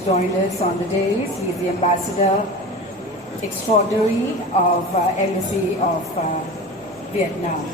has joined us on the dais. He is the Ambassador Extraordinary of Embassy of Vietnam.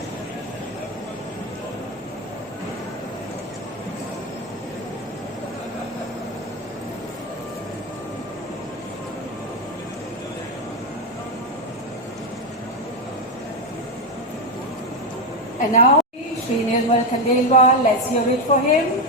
And now, Shri Nirmal Khandelwal, let's hear it for him.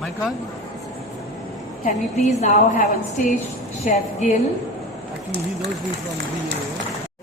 My card? Can we please now have on stage Chef Gill? Actually, he knows me from VA.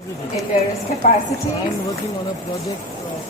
In various capacities. I'm working on a project of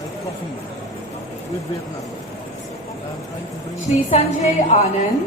like coffee with Vietnam. I'm trying to bring Shri Sanjay Anand.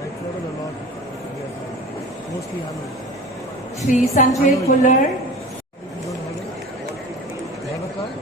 I travel a lot to Vietnam, mostly Hanoi. Shri Sanjay Hanoi. Kuller. You don't have it? You have a card?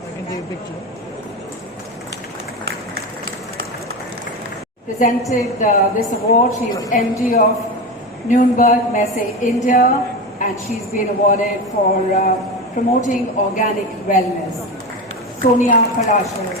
I can take a picture. Presented this award. She is MD of Nürnberg Messe India, and she's been awarded for promoting organic wellness. Sonia Parashar.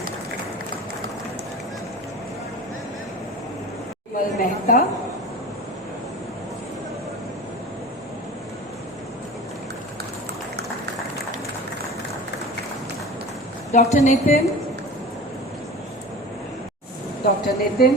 Vimal Mehta. Dr. Nitin. Dr. Nitin.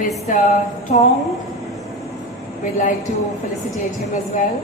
Mr. Tong, we'd like to felicitate him as well.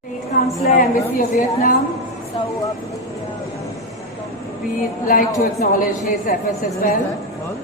State Councillor, Embassy of Vietnam, we'd like to acknowledge his efforts as well. All?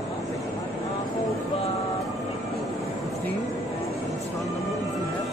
15. Install number if you have.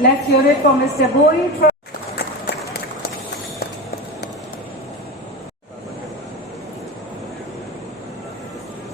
Let's hear it from Mr. Boi.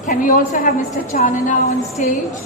Can we also have Mr. Chanana on stage?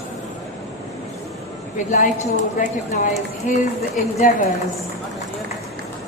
We'd like to recognize his endeavors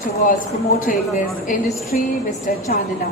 towards promoting this industry, Mr. Chanana.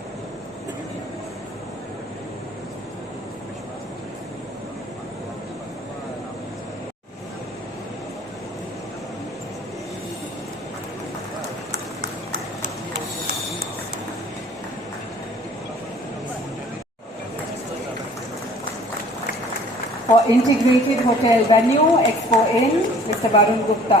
For Integrated Hotel Venue, Expo Inn, Mr. Varun Gupta.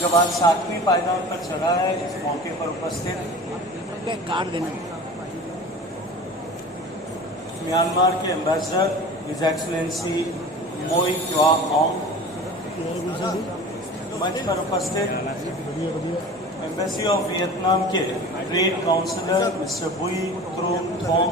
जब आज 7वीं पायदान पर चढ़ा है, इस मौके पर उपस्थित कार्ड देना म्यांमार के एम्बेसडर हिज एक्सलेंसी मोई क्वा ऑंग, मंच पर उपस्थित एम्बेसी ऑफ वियतनाम के ट्रेड काउंसलर मिस्टर बुई क्रोंग थोंग,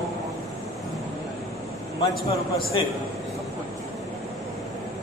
मंच पर उपस्थित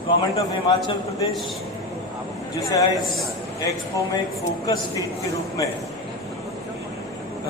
गवर्नमेंट ऑफ हिमाचल प्रदेश, जिसे इस एक्सपो में एक फोकस टीम के रूप में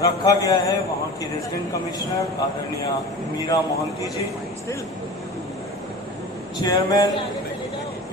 रखा गया है, वहां की रेजिडेंट कमिश्नर आदरणीय Meera Mohanty ji, chairman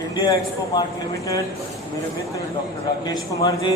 India Expo Mart Limited मेरे मित्र डॉक्टर राकेश कुमार जी,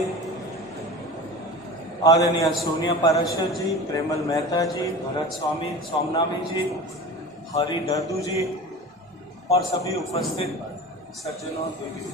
आदरणीय सोनिया पाराशर जी, प्रेमल मेहता जी, भरत स्वामी जी, हरि डरदू जी और सभी उपस्थित सज्जनों देवी।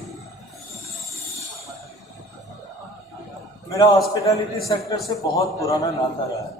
मेरा हॉस्पिटैलिटी सेक्टर से बहुत पुराना नाता रहा है।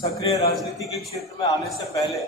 सक्रिय राजनीति के क्षेत्र में आने से पहले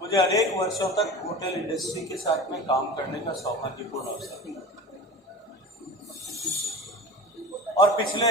मुझे अनेक वर्षों तक होटल इंडस्ट्री के साथ में काम करने का सौभाग्यपूर्ण अवसर मिला और पिछले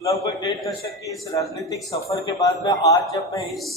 लगभग 1.5 दशक की इस राजनीतिक सफर के बाद में आज जब मैं इस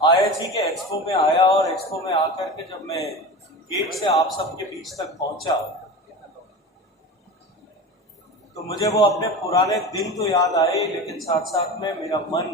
IIT के एक्सपो में आया और एक्सपो में आकर के जब मैं गेट से आप सबके बीच तक पहुंचा तो मुझे वो अपने पुराने दिन तो याद आए, लेकिन साथ साथ में मेरा मन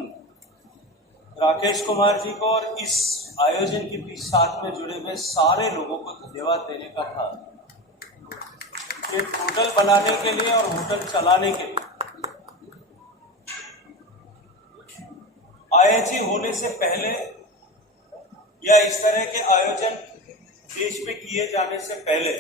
राकेश कुमार जी को और इस आयोजन के बीच साथ में जुड़े हुए सारे लोगों को धन्यवाद देने का था। ये होटल बनाने के लिए और होटल चलाने के लिए IIT होने से पहले या इस तरह के आयोजन देश में किए जाने से पहले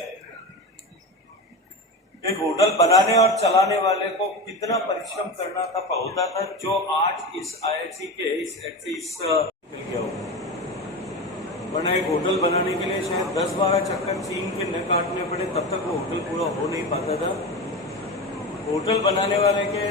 एक होटल बनाने और चलाने वाले को कितना परिश्रम करना था होता था, जो आज इस IIT के इस वरना एक होटल बनाने के लिए शायद 10-12 चक्कर चीन के न काटने पड़े, तब तक वो होटल पूरा हो नहीं पाता था। होटल बनाने वाले के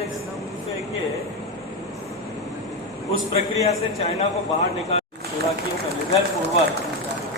उस प्रक्रिया से चाइना को बाहर निकाल की हृदय पूर्वक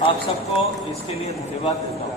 आप सबको इसके लिए धन्यवाद देता हूँ।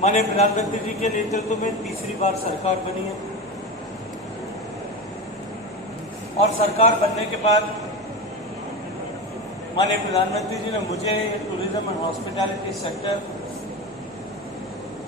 माननीय प्रधानमंत्री जी के नेतृत्व में तीसरी बार सरकार बनी है और सरकार बनने के बाद माननीय प्रधानमंत्री जी ने मुझे tourism and hospitality sector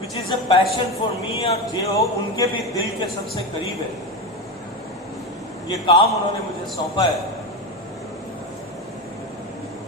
which is a passion for me और जो उनके भी दिल के सबसे करीब है, ये काम उन्होंने मुझे सौंपा है।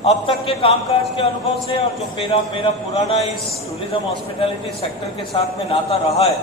अब तक के कामकाज के अनुभव से और जो मेरा पुराना इस टूरिज्म हॉस्पिटैलिटी सेक्टर के साथ में नाता रहा है,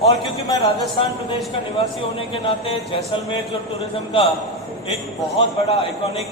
और क्योंकि मैं राजस्थान प्रदेश का निवासी होने के नाते जैसलमेर जो टूरिज्म का एक बहुत बड़ा आइकॉनिक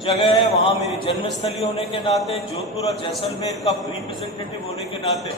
जगह है, वहां मेरी जन्मस्थली होने के नाते, जोधपुर और जैसलमेर का रिप्रेजेंटेटिव होने के नाते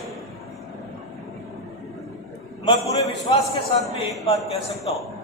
मैं पूरे विश्वास के साथ में एक बात कह सकता हूं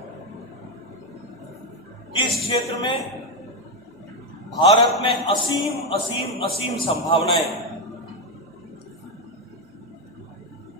कि इस क्षेत्र में भारत में असीम संभावनाएं हैं।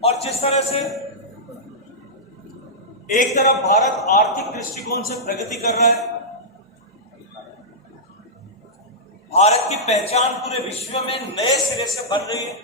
और जिस तरह से एक तरफ भारत आर्थिक दृष्टिकोण से प्रगति कर रहा है, भारत की पहचान पूरे विश्व में नए सिरे से बन रही है,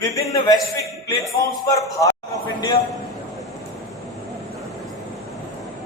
विभिन्न वैश्विक प्लेटफॉर्म्स पर भारत ऑफ इंडिया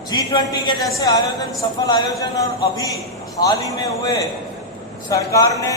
G20 के जैसे आयोजन, सफल आयोजन, और अभी हाल ही में हुए सरकार ने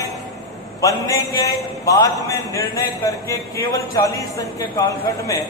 बनने के बाद में निर्णय करके केवल 40 दिन के कालखंड में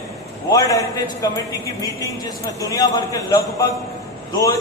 वर्ल्ड हेरिटेज कमेटी की मीटिंग, जिसमें दुनिया भर के लगभग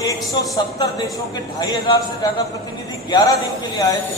170 देशों के 2500 से ज्यादा प्रतिनिधि 11 दिन के लिए आए थे।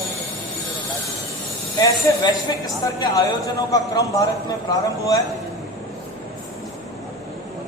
ऐसे वैश्विक स्तर के आयोजनों का क्रम भारत में प्रारंभ हुआ है।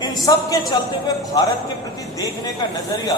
इन सब के चलते हुए भारत के प्रति देखने का नजरिया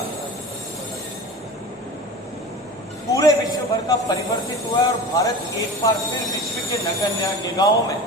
पूरे विश्व भर का परिवर्तित हुआ है और भारत एक बार फिर विश्व के नगर निगाहों में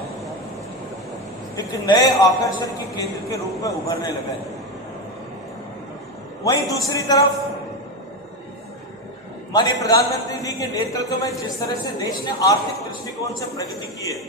एक नए आकर्षण के केंद्र के रूप में उभरने लगा है। वहीं दूसरी तरफ माननीय प्रधानमंत्री जी के नेतृत्व में जिस तरह से देश ने आर्थिक दृष्टिकोण से प्रगति की है,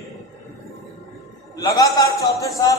लगातार चौथे साल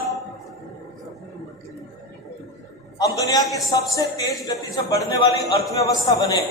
हम दुनिया की सबसे तेज गति से बढ़ने वाली अर्थव्यवस्था बने।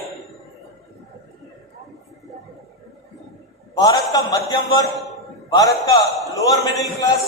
भारत का मध्यम वर्ग, भारत का लोअर मिडिल क्लास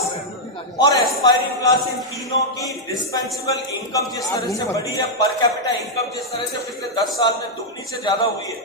और एस्पायरिंग क्लास, इन तीनों की डिस्पेंसेबल इनकम जिस तरह से बढ़ी है, पर कैपिटा इनकम जिस तरह से पिछले 10 साल में दुगनी से ज्यादा हुई है,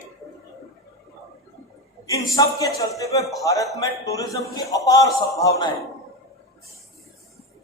इन सब के चलते हुए भारत में टूरिज्म की अपार संभावनाएं।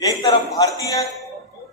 एक तरफ भारतीय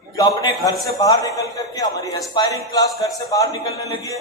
जो अपने घर से बाहर निकल करके, हमारी एस्पायरिंग क्लास घर से बाहर निकलने लगी है,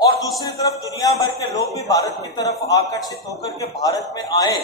और दूसरी तरफ दुनिया भर के लोग भी भारत की तरफ आकर्षित होकर के भारत में आए।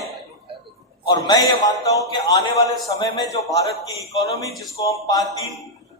और मैं ये मानता हूं कि आने वाले समय में जो भारत की इकोनॉमी, जिसको हम 3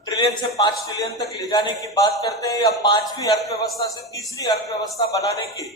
ट्रिलियन से 5 ट्रिलियन तक ले जाने की बात करते हैं, या 5वीं अर्थव्यवस्था से तीसरी अर्थव्यवस्था बनाने की,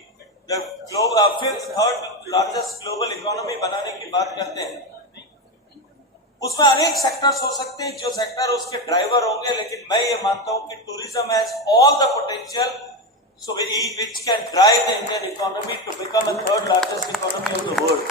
थर्ड लार्जेस्ट ग्लोबल इकोनॉमी बनाने की बात करते हैं, उसमें अनेक सेक्टर्स हो सकते हैं जो सेक्टर उसके ड्राइवर होंगे, लेकिन मैं ये मानता हूं कि tourism has all the potential so which can drive the Indian economy to become a third largest economy of the world।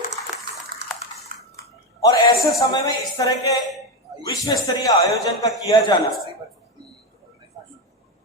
और ऐसे समय में इस तरह के विश्व स्तरीय आयोजन का किया जाना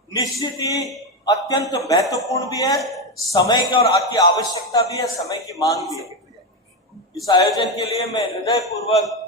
निश्चित ही अत्यंत महत्वपूर्ण भी है, समय की और आपकी आवश्यकता भी है, समय की मांग भी है। इस आयोजन के लिए मैं हृदयपूर्वक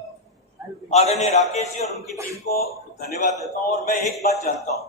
आदरणीय राकेश जी और उनकी टीम को धन्यवाद देता हूं। और मैं एक बात जानता हूं,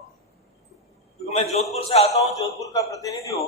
क्योंकि मैं जोधपुर से आता हूं, जोधपुर का प्रतिनिधि हूं,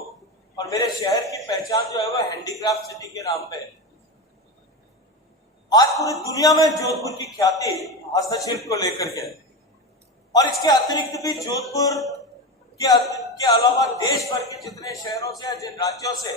और मेरे शहर की पहचान जो है वह हैंडीक्राफ्ट सिटी के नाम पे है। आज पूरी दुनिया में जोधपुर की ख्याति हस्तशिल्प को लेकर के, और इसके अतिरिक्त भी जोधपुर के अलावा देश भर के जितने शहरों से या जिन राज्यों से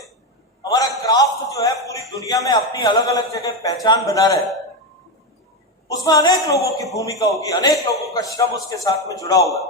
हमारा क्राफ्ट जो है पूरी दुनिया में अपनी अलग अलग जगह पहचान बना रहा है, उसमें अनेक लोगों की भूमिका होगी, अनेक लोगों का श्रम उसके साथ में जुड़ा होगा।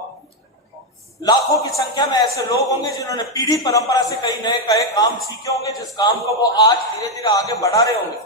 लाखों की संख्या में ऐसे लोग होंगे जिन्होंने पीढ़ी परंपरा से कई नए काम सीखे होंगे, जिस काम को वो आज धीरे धीरे आगे बढ़ा रहे होंगे।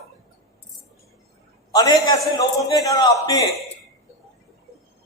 अनेक ऐसे लोग होंगे जिन्होंने अपने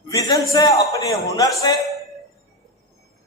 विजन से, अपने हुनर से,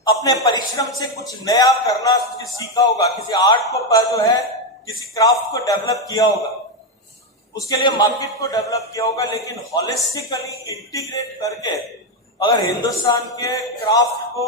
अपने परिश्रम से कुछ नया करना सीखा होगा, किसी आर्ट को जो है, किसी क्राफ्ट को डेवलप किया होगा, उसके लिए मार्केट को डेवलप किया होगा। लेकिन हॉलिस्टिकली इंटीग्रेट करके अगर हिंदुस्तान के क्राफ्ट को,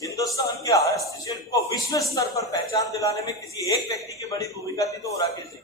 हिंदुस्तान के हस्तशिल्प को विश्व स्तर पर पहचान दिलाने में किसी एक व्यक्ति की बड़ी भूमिका थी, तो वो राकेश जी।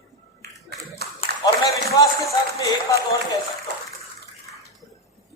और मैं विश्वास के साथ में एक बात और कह सकता हूं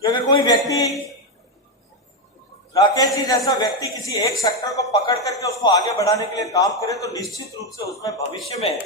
कि अगर कोई व्यक्ति, राकेश जी जैसा व्यक्ति, किसी एक सेक्टर को पकड़ करके उसको आगे बढ़ाने के लिए काम करे, तो निश्चित रूप से उसमें भविष्य में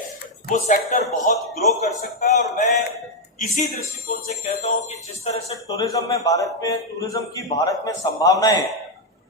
वो सेक्टर बहुत ग्रो कर सकता है। और मैं इसी दृष्टिकोण से कहता हूं कि जिस तरह से टूरिज्म की भारत में संभावनाएं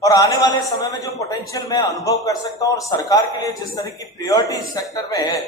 और आने वाले समय में जो पोटेंशियल मैं अनुभव कर सकता हूं, और सरकार के लिए जिस तरह की प्रायोरिटी इस सेक्टर में है,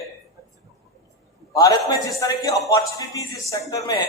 भारत में जिस तरह की अपॉर्चुनिटीज इस सेक्टर में है,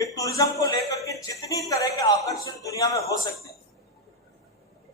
कि टूरिज्म को लेकर के जितनी तरह के आकर्षण दुनिया में हो सकते हैं।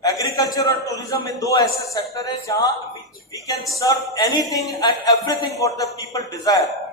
एग्रीकल्चर और टूरिज्म में दो ऐसे सेक्टर है जहां we can serve anything and everything what the people desire.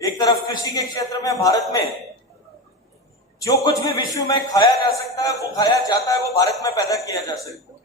एक तरफ कृषि के क्षेत्र में भारत में जो कुछ भी विश्व में खाया जा सकता है, वो खाया जाता है, वो भारत में पैदा किया जा सकता है।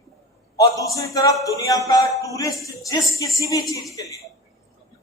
और दूसरी तरफ दुनिया का टूरिस्ट जिस किसी भी चीज के लिए,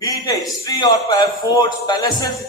बी इट हिस्ट्री और forts, palaces,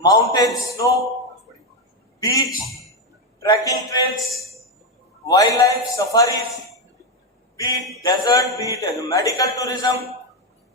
mountain, snow, beach, trekking trails, wildlife safaris, be it desert, be it medical tourism,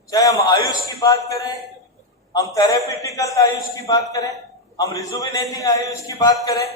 चाहे हम आयुष की बात करें, हम थेरेप्यूटिकल आयुष की बात करें, हम रिजुविनेटिंग आयुष की बात करें,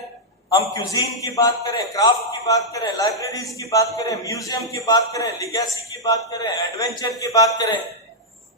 हम क्यूजीन की बात करें, क्राफ्ट की बात करें, लाइब्रेरीज की बात करें, म्यूजियम की बात करें, लिगेसी की बात करें, एडवेंचर की बात करें,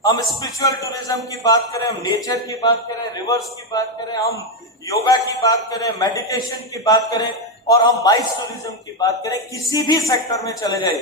हम स्पिरिचुअल टूरिज्म की बात करें, हम नेचर की बात करें, रिवर्स की बात करें, हम योगा की बात करें, मेडिटेशन की बात करें, और हम माइस टूरिज्म की बात करें, किसी भी सेक्टर में चले जाए,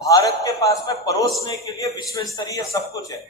भारत के पास में परोसने के लिए विश्व स्तरीय सब कुछ है।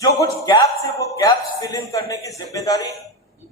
जो कुछ गैप्स है, वो गैप्स फिल इन करने की जिम्मेदारी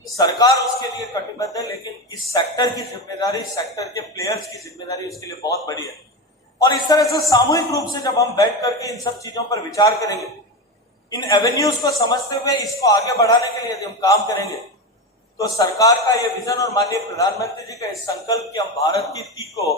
सरकार उसके लिए कटिबद्ध है, लेकिन इस सेक्टर की जिम्मेदारी, सेक्टर के प्लेयर्स की जिम्मेदारी उसके लिए बहुत बड़ी है। और इस तरह से सामूहिक रूप से जब हम बैठ करके इन सब चीजों पर विचार करेंगे, इन एवेन्यूज को समझते हुए इसको आगे बढ़ाने के लिए यदि हम काम करेंगे, तो सरकार का ये विजन और माननीय प्रधानमंत्री जी का इस संकल्प कि हम भारत की टी को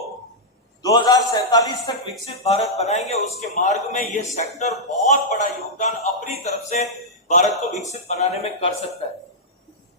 2047 तक विकसित भारत बनाएंगे, उसके मार्ग में ये सेक्टर बहुत बड़ा योगदान अपनी तरफ से भारत को विकसित बनाने में कर सकता है।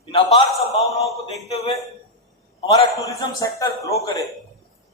इन अपार संभावनाओं को देखते हुए हमारा टूरिज्म सेक्टर ग्रो करे।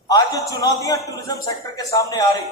आज जो चुनौतियां टूरिज्म सेक्टर के सामने आ रही,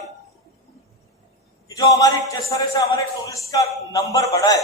कि जो हमारी जिस तरह से हमारे टूरिस्ट का नंबर बढ़ा है,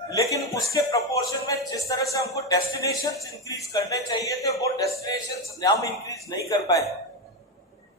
लेकिन उसके प्रपोर्शन में जिस तरह से हमको डेस्टिनेशंस इंक्रीज करने चाहिए थे, वो डेस्टिनेशंस हम इंक्रीज नहीं कर पाए।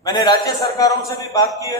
मैंने राज्य सरकारों से भी बात की है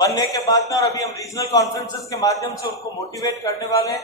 बनने के बाद में, और अभी हम रीजनल कॉन्फ्रेंसेस के माध्यम से उनको मोटिवेट करने वाले हैं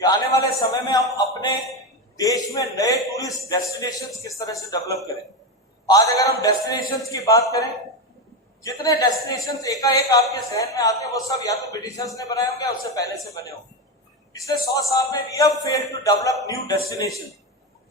कि आने वाले समय में हम अपने देश में नए टूरिस्ट डेस्टिनेशंस किस तरह से डेवलप करें। आज अगर हम डेस्टिनेशंस की बात करें, जितने डेस्टिनेशंस एकाएक आपके जहन में आते हैं, वो सब या तो ब्रिटिशर्स ने बनाए होंगे या उससे पहले से बने होंगे। पिछले 100 साल में we have failed to develop new destination.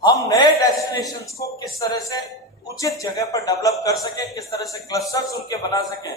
हम नए डेस्टिनेशंस को किस तरह से उचित जगह पर डेवलप कर सके, किस तरह से क्लस्टर्स उनके बना सके,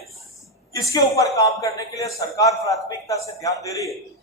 इसके ऊपर काम करने के लिए सरकार प्राथमिकता से ध्यान दे रही है।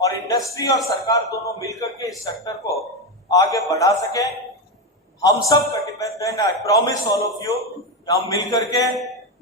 और इंडस्ट्री और सरकार दोनों मिलकर के इस सेक्टर को आगे बढ़ा सके। हम सब कटिबद्ध हैं। I promise all of you, हम मिलकर के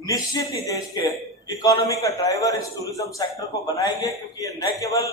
निश्चित ही देश के इकोनॉमी का ड्राइवर इस टूरिज्म सेक्टर को बनाएंगे, क्योंकि ये न केवल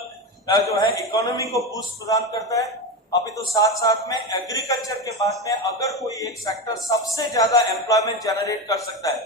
जो है इकोनॉमी को बूस्ट प्रदान करता है, अभी तो साथ साथ में एग्रीकल्चर के बाद में अगर कोई एक सेक्टर सबसे ज्यादा एम्प्लॉयमेंट जनरेट कर सकता है,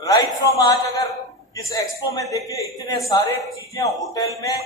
राइट फ्रॉम आज अगर इस एक्सपो में देखिए इतने सारे चीजें, होटल में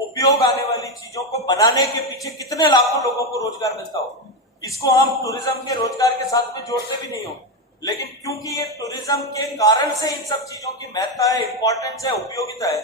उपयोग आने वाली चीजों को बनाने के पीछे कितने लाखों लोगों को रोजगार मिलता हो। इसको हम टूरिज्म के रोजगार के साथ में जोड़ते भी नहीं हो, लेकिन क्योंकि ये टूरिज्म के कारण से इन सब चीजों की महत्ता है, इंपॉर्टेंस है, उपयोगिता है,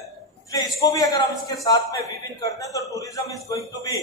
इसलिए इसको भी अगर हम इसके साथ में विभिन्न कर दें तो tourism is going to be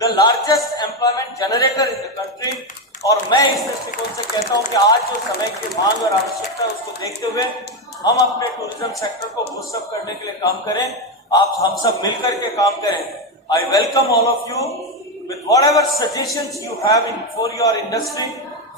the largest employment generator in the country. और मैं इस दृष्टिकोण से कहता हूं कि आज जो समय की मांग और आवश्यकता है उसको देखते हुए हम अपने टूरिज्म सेक्टर को बूस्टअप करने के लिए काम करें, हम सब मिलकर के काम करें। I welcome all of you with whatever suggestions you have in for your industry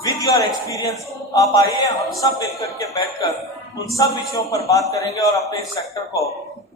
with your experience. आप आइए, हम सब मिलकर के बैठकर उन सब विषयों पर बात करेंगे और अपने इस सेक्टर को,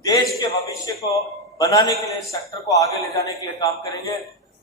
देश के भविष्य को बनाने के लिए, इस सेक्टर को आगे ले जाने के लिए काम करेंगे।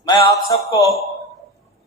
मैं आप सबको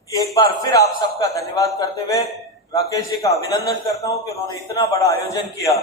एक बार फिर आप सबका धन्यवाद करते हुए राकेश जी का अभिनंदन करता हूं कि उन्होंने इतना बड़ा आयोजन किया।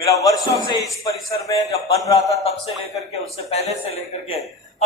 मेरा वर्षों से इस परिसर में जब बन रहा था तब से लेकर के, उससे पहले से लेकर के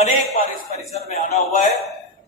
अनेक बार इस परिसर में आना हुआ है,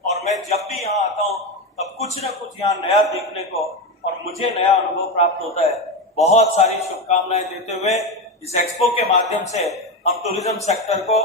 और मैं जब भी यहाँ आता हूँ तब कुछ न कुछ यहाँ नया देखने को और मुझे नया अनुभव प्राप्त होता है। बहुत सारी शुभकामनाएं देते हुए इस एक्सपो के माध्यम से हम टूरिज्म सेक्टर को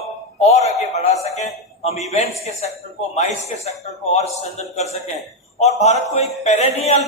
और आगे बढ़ा सकें, हम इवेंट्स के सेक्टर को, माइस के सेक्टर को और स्ट्रेंथन कर सकें, और भारत को एक पेरेनियल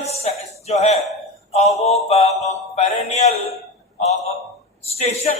जो है वो पेरेनियल स्टेशन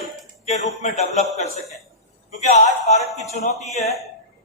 के रूप में डेवलप कर सकें। क्योंकि आज भारत की चुनौती है,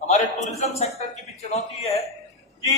हमारे टूरिज्म सेक्टर की भी चुनौती है कि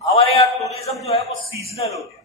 हमारे यहाँ टूरिज्म जो है वो सीजनल हो गया,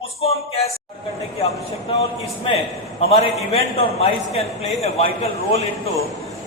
उसको हम कैसे करने की आवश्यकता है, और इसमें हमारे इवेंट और MICE can play a vital role into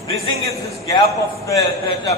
bridging this gap of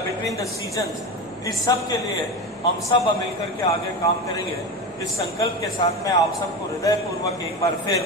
between the seasons. इस सब के लिए हम सब मिलकर के आगे काम करेंगे। इस संकल्प के साथ मैं आप सबको हृदयपूर्वक एक बार फिर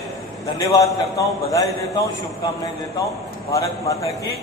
धन्यवाद करता हूं, बधाई देता हूं, शुभकामनाएं देता हूं। भारत माता की।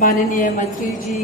माननीय मंत्री जी,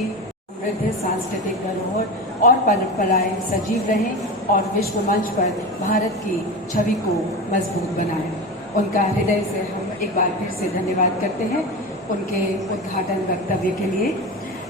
समृद्ध सांस्कृतिक धरोहर और परंपराएं सजीव रहें और विश्व मंच पर भारत की छवि को मजबूत बनाएं। उनका हृदय से हम एक बार फिर से धन्यवाद करते हैं उनके उद्घाटन वक्तव्य के लिए।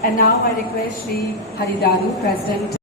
And now I request Shri Haridaru, president.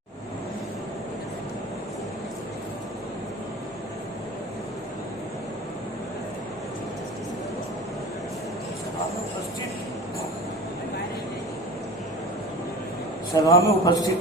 सभा में उपस्थित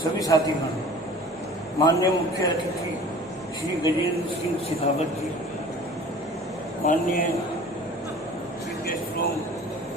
सभी साथीगण, माननीय मुख्य अतिथि श्री गजेंद्र सिंह शेखावत जी, माननीय chief guest from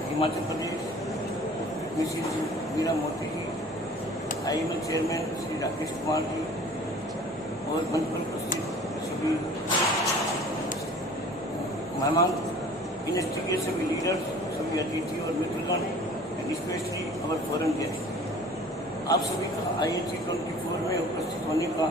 Himachal Pradesh Mrs Meera Moti ji, IMA chairman Shri Rakesh Kumar ji, और मंच पर उपस्थित सभी मेहमान, इंडस्ट्री के सभी लीडर्स, सभी अतिथि और मित्रगण, and specially our foreign guest, आप सभी का IHE 24 में उपस्थित होने का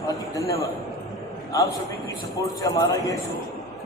हार्दिक धन्यवाद। आप सभी की सपोर्ट से हमारा यह शो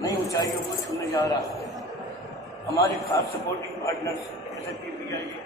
नई ऊंचाइयों को छूने जा रहा है। हमारे खास सपोर्टिंग पार्टनर्स जैसे कि PIA,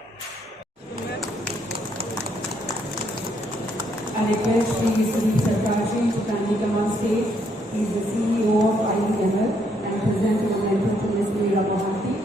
I request Shri Sunil Sarkashi to kindly come on stage. He is the CEO of IEML and present the momentum to Ms. Meera Mohanty.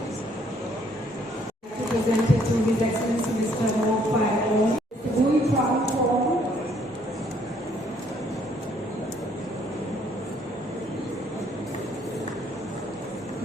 To present it to His Excellency Mr. Rob Fire. Louis Travel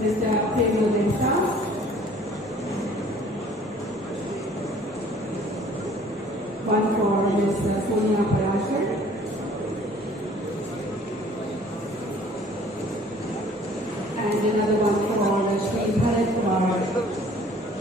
Mr. Pedro Densa. One for Ms. Sonia Parashar. And another one for Shri Bharat Kumar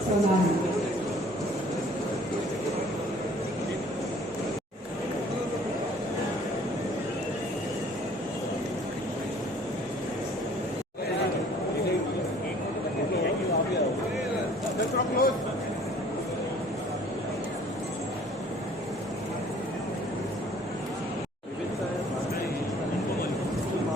Sonani.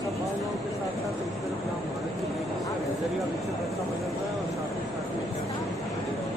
संभावनाओं के साथ साथ एक तरफ जहाँ भारत की नजरिया विकसित होता बदल रहा है और साथ ही साथ में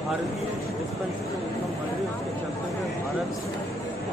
भारतीय डिस्पेंसरी जो इनकम बढ़ रही है उसके चलते हुए भारत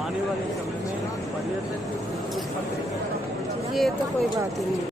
आने वाले समय में पर्यटन ये तो कोई बात ही नहीं।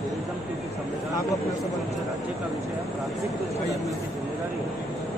टूरिज्म की संविधान आप अपना सवाल राज्य का विषय है, प्राथमिक तो जो अपनी जिम्मेदारी है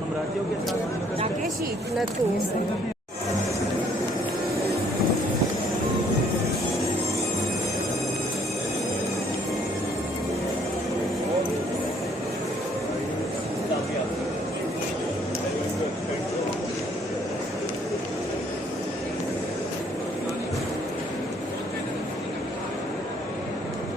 हम राज्यों के साथ मिलकर नाकेश इतना तो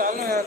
चालू यार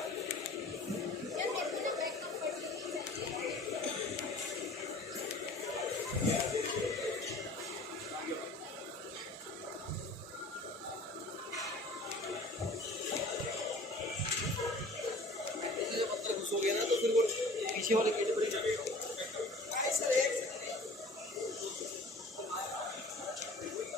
पीछे वाले गेट पर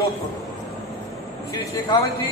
Jodhpur. Shri Shekhawat ji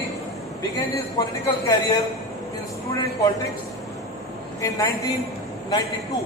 began his political career in student politics in 1992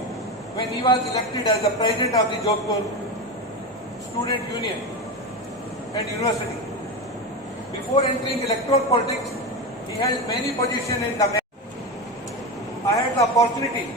when he was elected as the president of the Jodhpur Student Union and University. Before entering electoral politics, he held many positions in the I had the opportunity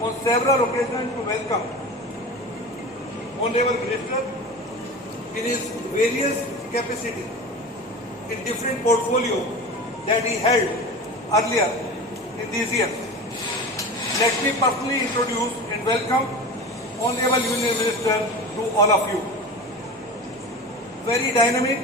on several occasions to welcome Honorable Minister in his various capacity in different portfolio that he held earlier in these years. Let me personally introduce and welcome Honorable Union Minister to all of you. Very dynamic,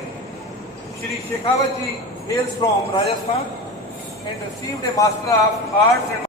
Shri Shekhawat ji hails from Rajasthan and received a Master of Arts and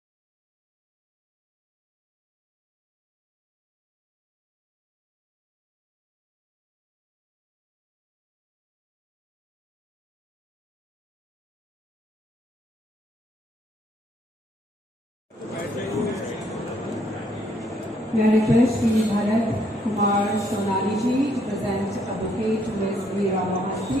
May I request Shri Bharat Kumar Sonali ji to present a bouquet to Ms. Veera Mahasti.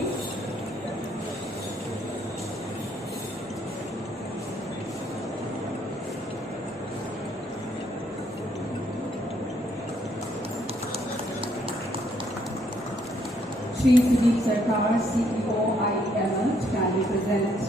Shri Sudeep Sarkar, CEO IEML, kindly present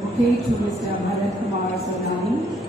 bouquet to Mr. Bharat Kumar Sonali.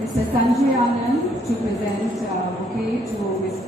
Mr. Sanjay Anand to present a bouquet to Ms.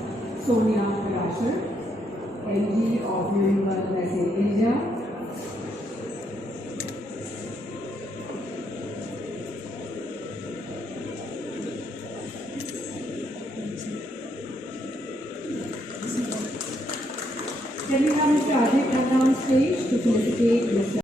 Sonia Prashar, MD of Universal SA India. Can we have Mr. Ajay Khanna on stage to felicitate Mr.